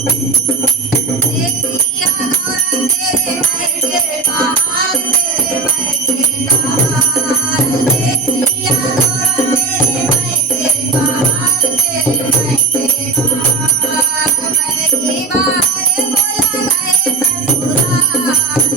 देखिया गौरा तेरे मायके का हाल, तेरे मायके का हाल। देखिया गौरा तेरे मायके का हाल, तेरे मायके का हाल। पहली बार बोला गए ससुराल,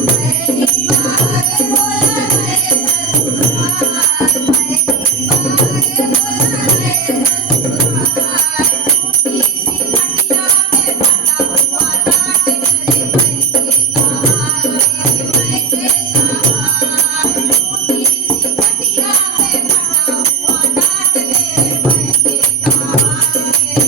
पहली बार बोला गए ससुराल, पहली बार बोला गए ससुराल। टूटी सी खटिया पे फटा हुआ टाट, तेरे मायके का हाल, तेरे मायके का हाल। टूटी सी खटिया पे फटा हुआ टाट, तेरे मायके का हाल, तेरे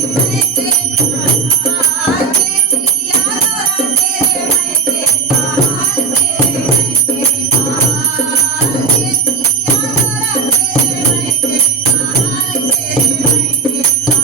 मायके का हाल। देखिया गौरा तेरे मायके का हाल, तेरे मायके का हाल। देखिया गौरा तेरे मायके का हाल, तेरे मायके का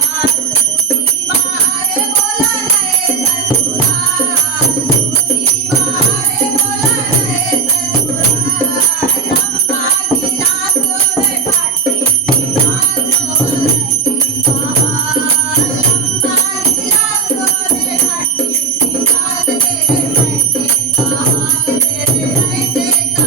हाल। दूसरी बार बोला गए ससुराल, दूसरी बार बोला गए ससुराल। लंबा गिलास रे काटी सी गाल, लड़के का हाल। लंबा गिलास रे काटी सी गाल, तेरे मायके का हाल, तेरे मायके का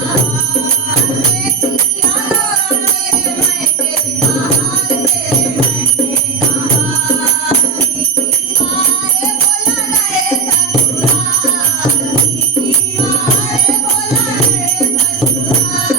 हाल। देखिया गौरा तेरे मायके का हाल, तेरे मायके का हाल। तीसरी बार बोला गए ससुराल, तीसरी बार बोला गए ससुराल।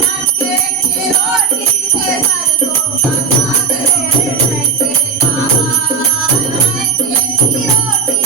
मक्के की रोटी से सरसों का साग, तेरे मायके का हाल। मक्के की रोटी